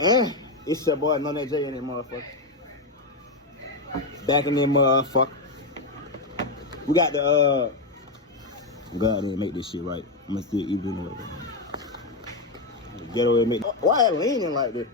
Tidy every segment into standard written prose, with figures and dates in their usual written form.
And it's your boy, None That J in that motherfucker. Back in that motherfucker. We got the, go out there and make this shit right. I'm gonna still eat it anyway. Get over and make. Why it leaning like this?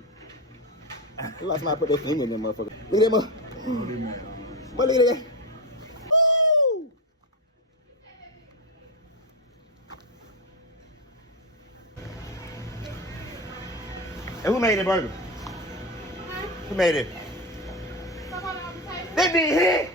Let's not put their finger in that motherfucker. Look at that motherfucker. But look at that. Woo! Hey, who made that burger? Who made it? They be here.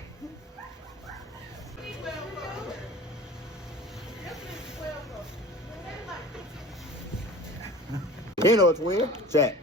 You know it's weird. Chat.